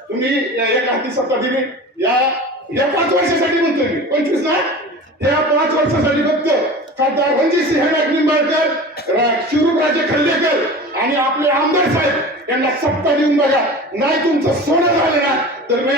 तुम्ही एका हाती सत्ता दिली. या 5 वर्षासाठी म्हणतोय मी 25 ना त्या 5 वर्षासाठी फक्त खासदार रणजित सिंह निंबाळकर शिवराजे खंडेकर आणि आपले आमदार साहेब यांना सत्ता देऊन बघा. नाही तुमचं सोनं झालं ना तर मी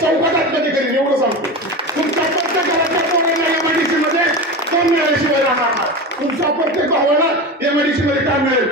चौकात आतमध्ये करीन एवढं सांगतो. तुमच्या प्रत्येक घराच्या पोरांना MIDC मध्ये काम मिळाल्याशिवाय राहणार नाही. तुमच्या प्रत्येक भावाला MIDC मध्ये काम मिळेल.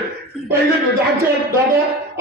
पहिले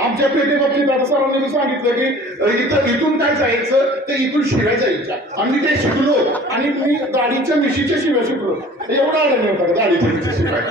आमच्या पेठेबाबतीत दादा सरांनी मी सांगितलं की इथून काय जायचं तर इथून शिव्या जायच्या. आम्ही ते शिकलो आणि मी दाढीच्या मिशीच्या शिव्या शिकलो. एवढा आनंद होता दाढीच्या मिशीच्या शिवाय.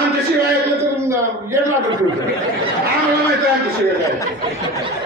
आमच्या शिवाय ऐकलं तर येड लागत आम्हाला माहिती आहे आमच्या शिवाय काय.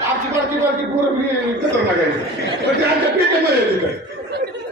आमची बारकी पोरं खतरनाक आहे पण ते आमच्या पेठेमध्ये येते.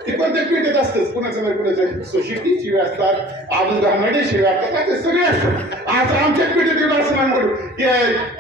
ती प्रत्येक पेठेत असतंच कुणाचं नाही कुणाचं सोशिटी शिव्या असतात अजून घाणेरडे शिव्या असतात काय ते सगळे असतात. आज आमच्या पेठेत असं नाही म्हणून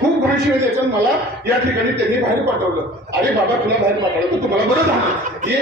खूप घाण शिव्या द्यायचं मला या ठिकाणी त्यांनी बाहेर पाठवलं. अरे बाबा तुला बाहेर पाठवलं तर तुम्हाला बरं झालं की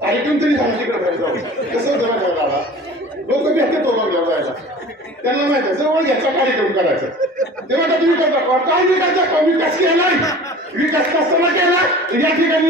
कार्यक्रम तरी झाला तिकडे बाहेर जाऊन कसं जरा दादा लोक भेटते तो जायला त्यांना माहिती आहे जवळ घ्यायचा कार्यक्रम करायचा. तेव्हा तुम्ही करता काय विकास विकास केलाय विकास कसा केला या ठिकाणी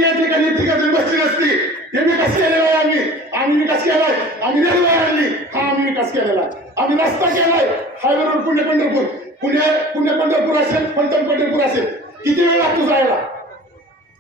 ठिकाणी बसली नसती. हे विकास केलेला आहे आम्ही विकास केलाय. आम्ही रेल्वे आणली हा आम्ही विकास केलेला आहे. आम्ही रस्ता केलाय हायवेवर पुणे पंढरपूर पुणे पंढरपूर असेल फलटण पंढरपूर असेल किती वेळ लागतो जायला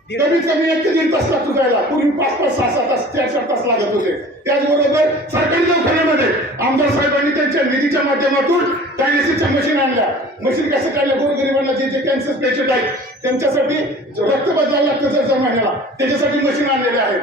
कमीत कमी 1 ते 1.5 तास लागतो जायला. पूर्वी 5-5, 6-6 तास 4-4 तास लागत होते. त्याचबरोबर सरकारी दवाखान्यामध्ये आमदार साहेबांनी त्यांच्या निधीच्या माध्यमातून डायलिसिसच्या मशीन आणल्या. मशीन कसं काढल्या गोरगरिबांना जे कॅन्सर पेशंट आहेत त्यांच्यासाठी रक्त बदलावं लागतं जर महिन्याला त्याच्यासाठी मशीन आणलेले आहेत.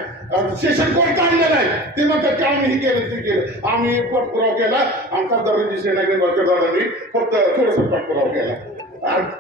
सेशन कोर्ट आणलेलं आहे. ते म्हणतात की आम्ही केलं ते केलं आम्ही पाठपुरावा केला. आमचा दररोज दादांनी फक्त थोडंसं पाठपुरावा केला.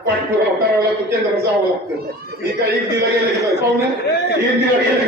पाठपुरावा करायला तो केंद्रात जावं लागतं. मी काय एक दिला गेले की पाहुणे एक दिला गेले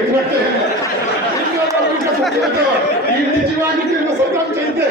इडलीची वांगी फेमस होत आमच्या इथे.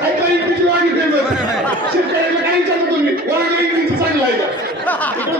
काय इडलीची वांगी फेमस शेतकऱ्याला काय विचारतो तुम्ही वांग इडलीचं चांगलं आहे का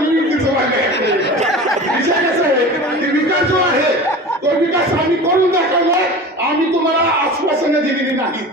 इडलीचं वांग आहे. विषय कसा आहे की विकास जो आहे तो विकास आश्वासनं दिलेली नाहीत.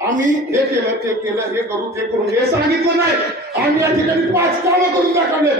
आम्ही हे केलं ते केलं, हे करू ते करू हे सांगितलं नाही. आम्ही या ठिकाणी 5 कामं करून दाखवले.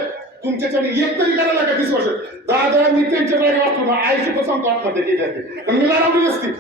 तुमच्याच्याने एक तरी करायला का 30 वर्ष? दादा मी त्यांच्या जागी वाचतो ना, आईशी पण सांगतो आत्महत्या केली जाते, पण मी लावली नसती.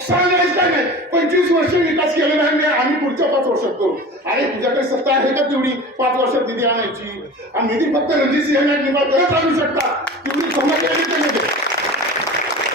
सांगायचं काय नाही, 25 वर्ष विकास केलेला आहे आम्ही पुढच्या 5 वर्षात करू. अरे तुझ्याकडे सत्ता आहे का तेवढी 5 वर्षात निधी आणायची? आणि निधी फक्त रणजित सिंह निवार करत आणू शकता, तेवढी क्षमता केली त्यामध्ये.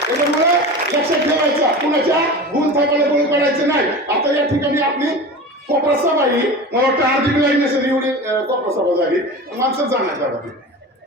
त्याच्यामुळे लक्षात ठेवायचं, कुणाच्या भूल थापाला बळी पडायचं नाही. आता या ठिकाणी आपली कोपरा सभा ही मला वाटतं अर्धी लाईन नसेल एवढी कोपरा सभा झाली. माणसं जाणार दादा,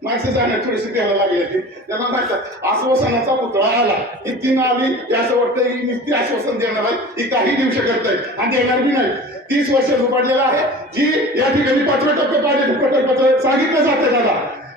माणसं जाण्यात थोडीशी द्यायला लागली होती. त्यांना माहिती आश्वासनाचा पुतळा आला, ही 3 आली की असं वाटतं ही नुसती आश्वासन देणार आहे, ही काही देऊ शकत नाही आणि देणार बी नाही. 30 वर्ष झुपाडलेला आहे. जी या ठिकाणी 5वा टप्पा पाणी प्रकल्पाचं सांगितलं जातं दादा,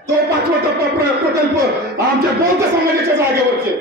तो 5वा टप्पा प्रकल्प आमच्या बौद्ध समाजाच्या जागेवरचे.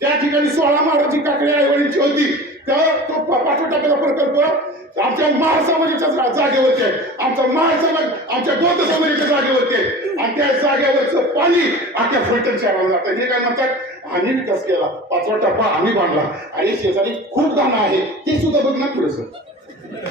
त्या ठिकाणी 16 महाराजी काकडे आईवडीलची होती, तेव्हा तो 5व्या टप्प्याचा प्रकल्प आमच्या महार समाजाच्या जागेवरती आहे. आमचा महार समाज आमच्या बौद्ध समाजाच्या जागेवरती आहे आणि त्या जागेवरचं पाणी अख्ख्या फलटण शहराला जातं. हे काय म्हणतात, आम्ही विकास केला, 5वा टप्पा आम्ही बांधला आणि शेजारी खूप गाणं आहे ते सुद्धा बघ ना थोडस.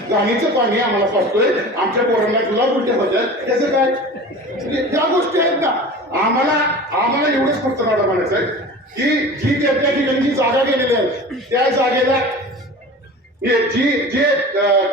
गाणीचं पाणी आम्हाला पाहतोय, आमच्या पोरांना तुला उलट्या होत्यात, त्याचं काय? त्या गोष्टी आहेत ना. आम्हाला एवढंच फक्त दादा म्हणायचं आहे की जी त्या ठिकाणी जी जागा गेलेली आहे त्या जागेला जे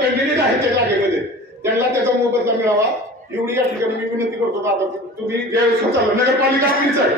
कॅन्डिडेट आहेत त्या जागेमध्ये त्यांना त्याचा मोबदला मिळावा एवढी या ठिकाणी मी विनंती करतो. दादा तुम्ही ज्यावेळेस होता नगरपालिका आपलीच आहे,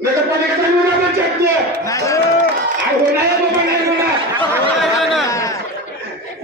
नगरपालिका नाही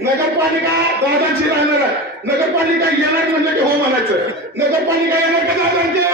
नगरपालिका दादांची राहणार आहे. नगरपालिका येणार म्हणलं की हो म्हणायचं. नगरपालिका येणार का दादांचे?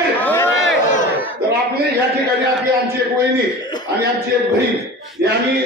तर आपले या ठिकाणी आपली आमची एक वहिनी आणि आमची एक बहीण यांनी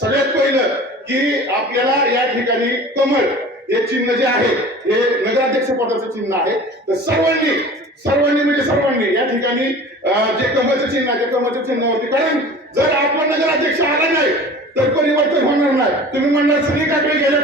सगळ्यात पहिलं की आपल्याला या ठिकाणी कमळ हे चिन्ह जे आहे हे नगराध्यक्ष पदाचं चिन्ह आहे. तर सर्वांनी म्हणजे सर्वांनी या ठिकाणी जे कमळचं चिन्ह आहे त्या कमळच्या चिन्हावरती, कारण जर आपण नगराध्यक्ष आला नाही तर परिवर्तन होणार नाही. तुम्ही म्हणणार सगळी काकडे गेल्या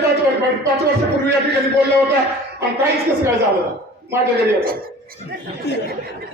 5 वर्षापूर्वी या ठिकाणी बोलला होता आणि काहीच कसं काय झालं माझ्या घरी आता.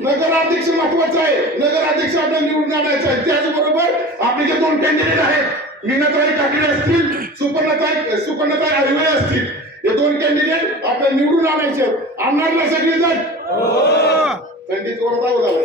नगराध्यक्ष महत्वाचा आहे, नगराध्यक्ष आपल्याला निवडून आणायचं आहे. त्याचबरोबर आपले जे 2 कॅन्डिडेट आहेत, मीनाताई काकडे असतील, सुपर्णताई आरिवळे असतील, हे 2 कॅन्डिडेट आपल्याला निवडून आणायचे. आणणार ना सगळे जण? थंडी जोरात झालं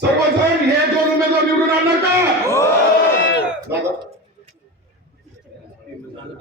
सर्वजण हे 2 उमेदवार निवडून आणणार का दादा?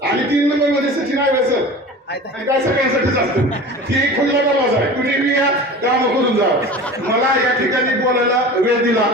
आणि 3 नंबर मध्ये सचिन आहे सर, काय सगळ्यांसाठीच असतं की खुला दरवाजा आहे, कुणी बी या काम करून जा. मला या ठिकाणी बोलायला वेळ दिला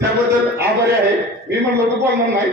त्याबद्दल आभारी आहे. मी म्हणलो की बोलणार नाही,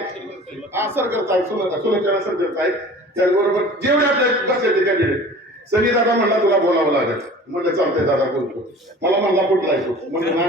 सर करताय सुलक्षणा सर करताय. त्याचबरोबर जेवढे आपल्या बसले कॅन्डिडेट सनी दादा म्हणला तुला बोलावं लागेल, म्हणलं चालतंय दादा बोलतो. मला म्हणला कुठला आहे तो, म्हणलं नाही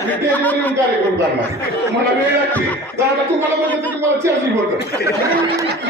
मी स्टेजवर येऊन कार्यक्रम करणार, मला वेळ लागते दादा तुम्हाला बोलत तुम्हाला चार्जिंग होतं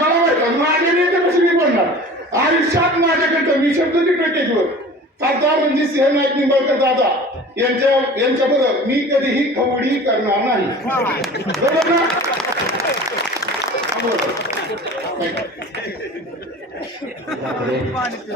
मला वाटतं माझ्या नेते कशी मी बोलणार आयुष्यात माझ्याकडे मी शब्द तिकडे स्टेजवर. खासदार रणजित सिंह नाईक निंबाळकर दादा यांच्या बरोबर मी कधीही खवडी करणार नाही, बरोबर ना?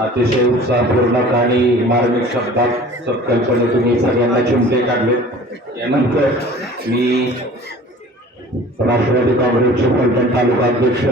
अतिशय उत्साहपूर्ण आणि मार्मिक शब्दात कल्पने तुम्ही सगळ्यांना चिमटे काढले. यानंतर मी राष्ट्रवादी काँग्रेसचे फलटण तालुका अध्यक्ष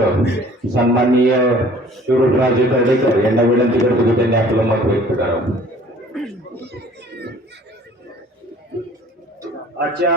सन्माननीय शिवराजराजे कर्डेकर यांना विनंती करतो की त्यांनी आपलं मत व्यक्त करावं. आजच्या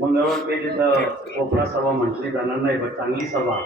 मंगळवार पेठेचं कोपरा सभा म्हटली जाणार नाही, पण चांगली सभा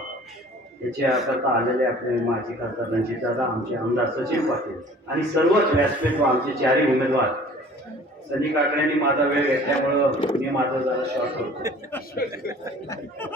याच्याकरता आलेले आपले माजी खासदार रणजितदादा, आमचे आमदार सचिन पाटील आणि सर्वच व्यासपीठ व आमचे 4ही उमेदवार. सनी काकड्यांनी माझा वेळ घेतल्यामुळं मी माझं जरा शॉर्ट होतो.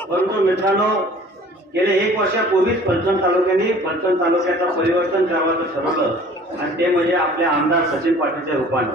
परंतु मित्रांनो, गेले 1 वर्षापूर्वीच फलटण तालुक्याचं परिवर्तन करायचं ठरवलं आणि ते म्हणजे आपले आमदार सचिन पाटीलच्या रूपानं.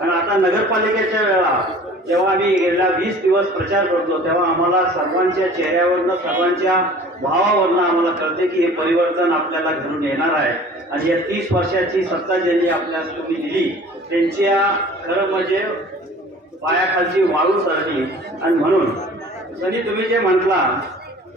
आणि आता नगरपालिकेच्या वेळा जेव्हा आम्ही गेल्या 20 दिवस प्रचार करतो तेव्हा आम्हाला सर्वांच्या चेहऱ्यावरनं सर्वांच्या भावावरनं आम्हाला कळते की हे परिवर्तन आपल्याला घडून येणार आहे. आणि या 30 वर्षाची सत्ता ज्यांनी आपल्याला तुम्ही दिली त्यांच्या खरं म्हणजे पायाखालची वाळू सरली. आणि म्हणून सनी तुम्ही जे म्हटला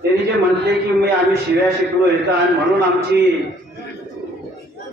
त्यांनी जे म्हटले की आम्ही शिव्या शिकलो इथं आणि म्हणून आमची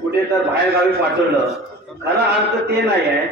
कुठे तर बाहेरगावी पाठवलं, खरा अर्थ ते नाही आहे.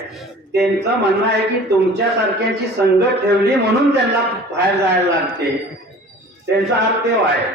त्यांचं म्हणणं आहे की तुमच्यासारख्यांची संगत ठेवली म्हणून त्यांना बाहेर जायला लागते, त्यांचा अर्थ तेव्हा आहे.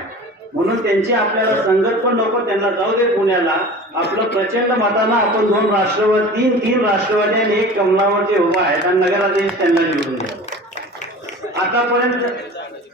म्हणून त्यांची आपल्याला संगत पण नको, त्यांना जाऊ दे पुण्याला. आपलं प्रचंड मतानं आपण 2 राष्ट्रवादी, 3 राष्ट्रवादी आणि 1 कमलावर जे उभा आहे आणि नगराध्यक्ष त्यांना निवडून द्या.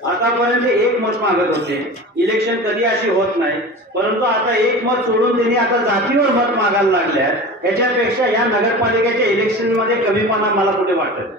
आतापर्यंत 1 मत मागत होते. इलेक्शन कधी अशी होत नाही, परंतु आता 1 मत सोडून त्यांनी आता जातीवर मत मागायला लागल्या. ह्याच्यापेक्षा या नगरपालिकेच्या इलेक्शन मध्ये कमीपणा मला कुठे वाटत.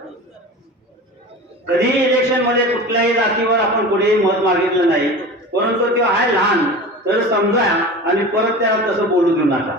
कधीही इलेक्शन मध्ये कुठल्याही जातीवर आपण कुठेही मत मागितलं नाही, परंतु ते आहे लहान तर समजा आणि परत त्याला तसं बोलू देऊ नका.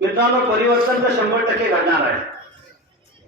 मित्रांनो, परिवर्तन तर 100% घडणार आहे.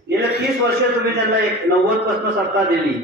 गेल्या 30 वर्ष तुम्ही त्यांना 90 पासून सत्ता दिली.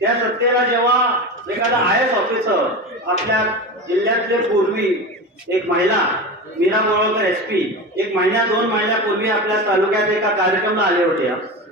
त्या सत्तेला जेव्हा एखादा IAS ऑफिसर, आपल्या जिल्ह्यातले पूर्वी एक महिला मीरा मोहोळकर SP 1 महिन्या 2 महिन्यापूर्वी आपल्या तालुक्यात एका कार्यक्रमाला आले होते,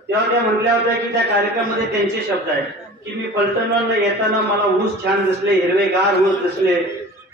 तेव्हा त्या म्हटल्या होत्या की त्या कार्यक्रमामध्ये त्यांचे शब्द आहेत की मी पलटणवरून येताना मला ऊस छान दिसले, हिरवेगार ऊस दिसले,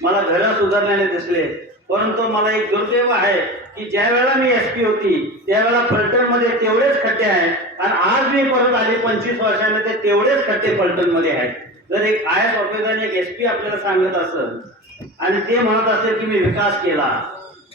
मला घरं सुधारलेले दिसले, परंतु मला एक दुर्दैव आहे की ज्या वेळेला मी SP होती त्यावेळेला फलटणमध्ये तेवढेच खड्डे आहेत आणि आज मी परत आले 25 वर्षांनी ते तेवढेच खड्डे फलटणमध्ये आहेत. जर एक IAS ऑफिसर आणि एक SP आपल्याला सांगत असेल आणि ते म्हणत असेल की मी विकास केला,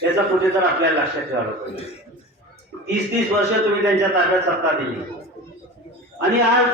त्याचा कुठे तर आपल्याला लक्षात ठेवायला पाहिजे. 30 वर्ष तुम्ही त्यांच्या ताब्यात सत्ता दिली आणि आज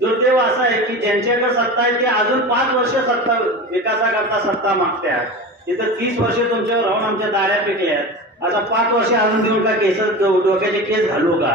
दुर्दैव असा आहे की ज्यांच्याकडे सत्ता आहे ते अजून 5 वर्ष सत्ता विकासाकरता सत्ता मागतात. तिथं 30 वर्ष तुमच्यावर राहून आमच्या दाड्या पिकल्यात, आता 5 वर्ष अजून देऊन का केस डोक्याचे केस घालू का,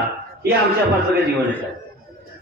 हे आमच्या फारसं जीवन आहे.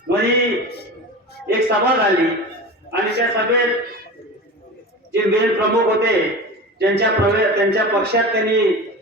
म्हणजे एक सभा झाली आणि त्या सभेत जे मेन प्रमुख होते, त्यांच्या पक्षात त्यांनी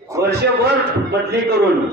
वर्षभर बदली करून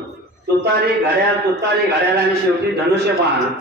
तुतारी घड्याळ आणि शेवटी धनुष्यबाण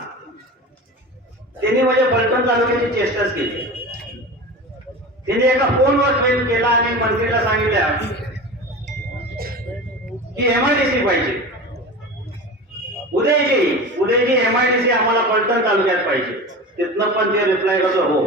त्यांनी म्हणजे फलटण तालुक्याची चेष्टाच केली. त्यांनी एका फोनवर ट्रेन केला आणि मंत्रीला सांगितल्या की MIDC पाहिजे, उदयजी MIDC आम्हाला फलटण तालुक्यात पाहिजे. तिथनं पण ते रिप्लाय करतो, हो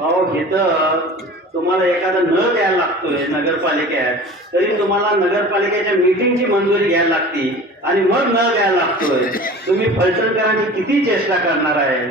अहो घेतं तुम्हाला एखादा नळ द्यायला लागतोय नगरपालिकेत, तरी तुम्हाला नगरपालिकेच्या मीटिंगची मंजुरी घ्यायला लागती आणि मग नळ द्यायला लागतोय. तुम्ही फलटणकरांची किती चेष्टा करणार आहे.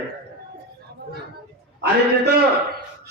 आणि तिथं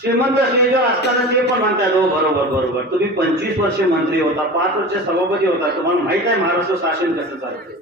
श्रीमंत स्टेजवर असताना ते पण म्हणतात, हो बरोबर तुम्ही 25 वर्ष मंत्री होता, 5 वर्ष सभापती होता, तुम्हाला माहित आहे महाराष्ट्र शासन कसं चालतं.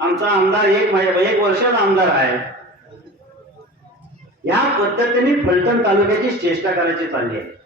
आमचा आमदार 1 वर्षाचा आमदार आहे. या पद्धतीने फलटण तालुक्याची चेष्टा करायची चालली आहे.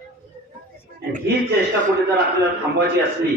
ही चेष्टा कुठे जर आपल्याला थांबवायची असली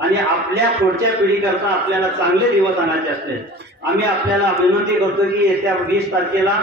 आणि आपल्या पुढच्या पिढीकरता आपल्याला चांगले दिवस आणायचे असले, आम्ही आपल्याला विनंती करतो की येत्या 20 तारखेला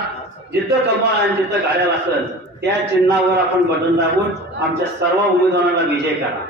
जिथं कमळ आणि जिथं घड्याळ असेल त्या चिन्हावर आपण बटन दाबून आमच्या सर्व उमेदवारांना विजय करा.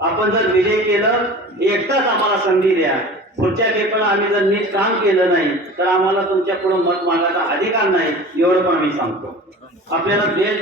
आपण जर विजय केलं, एकदाच आम्हाला संधी द्या. पुढच्या वेळेला आम्ही जर नीट काम केलं नाही तर आम्हाला तुमच्या पुढे मत मागायचा अधिकार नाही, एवढं पण आम्ही सांगतो. आपल्याला वेळ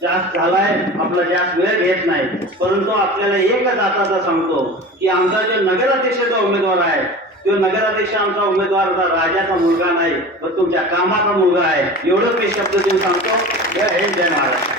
जास्त झालाय, आपला जास्त वेळ घेत नाही, परंतु आपल्याला एकच आता सांगतो की आमचा जो नगराध्यक्षाचा उमेदवार आहे, तो नगराध्यक्ष आमचा उमेदवार राजाचा मुलगा नाही तर तुमच्या कामाचा मुलगा आहे. एवढंच मी शब्द देऊन सांगतो. जय हिंद, जय महाराष्ट्र.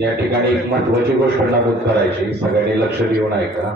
या ठिकाणी एक महत्वाची गोष्ट नमूद करायची, सगळ्यांनी लक्ष देऊन ऐका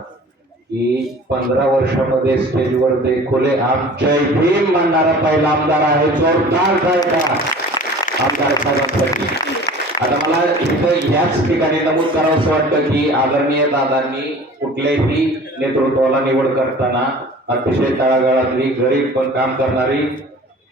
की 15 वर्षामध्ये स्टेजवर ते खुले आम जय भीम म्हणणारा पहिला आमदार आहे. जोरदार टाळ्या आमदार साहेबांसाठी. आता मला इथं याच ठिकाणी नमूद करावं असं वाटतं की आदरणीय दादांनी कुठल्याही नेतृत्वाला निवड करताना अतिशय तळागाळातली गरीब पण काम करणारी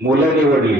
मुलं निवडली.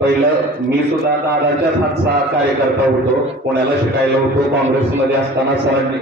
पहिलं मी सुद्धा दादाच्याच हातचा कार्यकर्ता होतो, पुण्याला शिकायला होतो. काँग्रेसमध्ये असताना सरांनी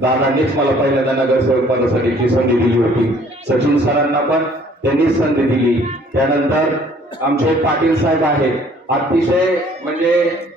दादांनीच मला पहिल्यांदा नगरसेवक पदासाठीची संधी दिली होती. सचिन सरांना पण त्यांनीच संधी दिली. त्यानंतर आमचे पाटील साहेब आहेत, अतिशय म्हणजे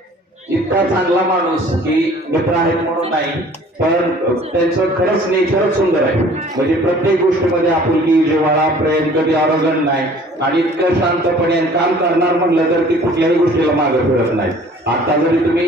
इतका चांगला माणूस की मित्र आहेत म्हणून नाही, पण त्यांचं खरंच नेचरच सुंदर आहे. म्हणजे प्रत्येक गोष्टीमध्ये आपुलकी, जिव्हाळा, प्रेम, कधी आरोगण नाही आणि इतकं शांतपणे काम करणार म्हटलं तर ती कुठल्याही गोष्टीला मागे फिरत नाही. आता जरी तुम्ही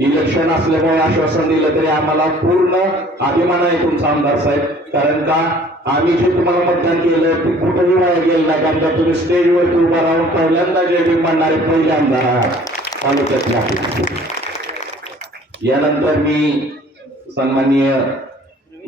इलेक्शन असल्यामुळे आश्वासन दिलं तरी आम्हाला पूर्ण अभिमान आहे तुमचा आमदार साहेब. कारण का आम्ही जे तुम्हाला मतदान केलं ते कुठेही वाया गेलं नाही. कारण का तुम्ही स्टेजवरती उभा राहून पहिल्यांदा जय भीम म्हणणारे पहिले आमदार आहात तालुक्यातले. यानंतर मी सन्माननीय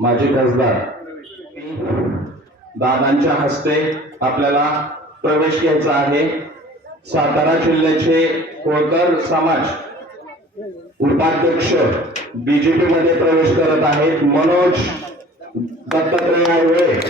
माजी खासदार दादांच्या हस्ते आपल्याला प्रवेश घ्यायचा आहे. सातारा जिल्ह्याचे होळकर समाज उपाध्यक्ष बीजेपी मध्ये प्रवेश करत आहेत. मनोज दत्तात्रय आळवे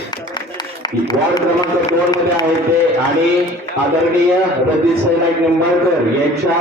वार्ड क्रमांक 2 मध्ये आहेत ते, आणि आदरणीय रतीसाई नाईक निंबाळकर यांच्या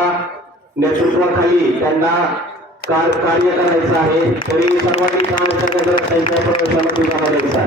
नेतृत्वाखाली त्यांना कार्य करायचं आहे. तरी सर्वांनी त्यांच्या प्रवेशाला तुझा द्यायचा.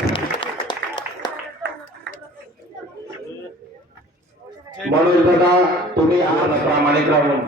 मनोज दादा तुम्ही प्रामाणिक राहून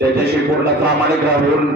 त्याच्याशी पूर्ण प्रामाणिक राहून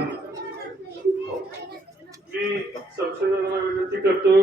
मी संशोधनाला विनंती करतो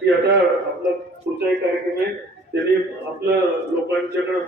की आता आपला पुढचा एक कार्यक्रम आहे, त्यांनी आपलं लोकांच्याकडे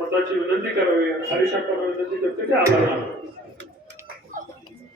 मताची विनंती करावी. हरीश आपण विनंती करतो की आभार मानावे.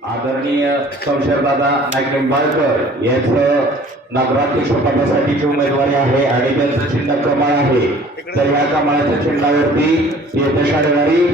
आदरणीय संशयदादा नाईक निंबाळकर यांचं नगराध्यक्ष पदासाठीची उमेदवारी आहे आणि त्यांचं चिन्ह कमळ आहे. तर या कमळाच्या चिन्हावरती येत्या शनिवारी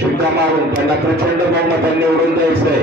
शिक्का मारून त्यांना प्रचंड बहुमताने निवडून द्यायचंय.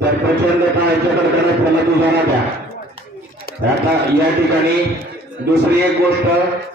तर प्रचंड टाळ्यांच्या कडकडात त्याला दुजारा द्या. आता या ठिकाणी दुसरी एक गोष्ट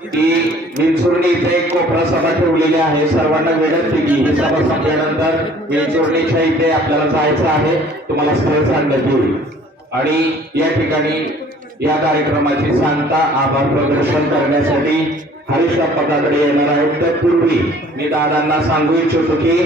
की विंचुर्णी इथे एक कोपरा सभा ठेवलेली आहे. सर्वांना विनंती की ही सभा संपल्यानंतर विंचुर्णीच्या इथे आपल्याला जायचं आहे. तुम्हाला स्थळ सांगण्यात येईल. आणि या ठिकाणी या कार्यक्रमाची सांगता आभार प्रदर्शन करण्यासाठी हरीश पदाकडे येणार आहेत. तत्पूर्वी मी दादांना सांगू इच्छितो की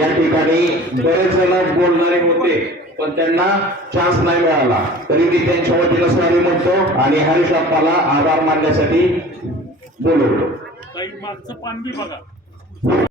या ठिकाणी बरेच जण बोलणारे होते पण त्यांना चान्स नाही मिळाला. तरी मी त्यांच्या वतीनं सॉरी म्हणतो आणि हरीश अप्पाला आभार मानण्यासाठी बोलवतो. मागचं पान बी बघा.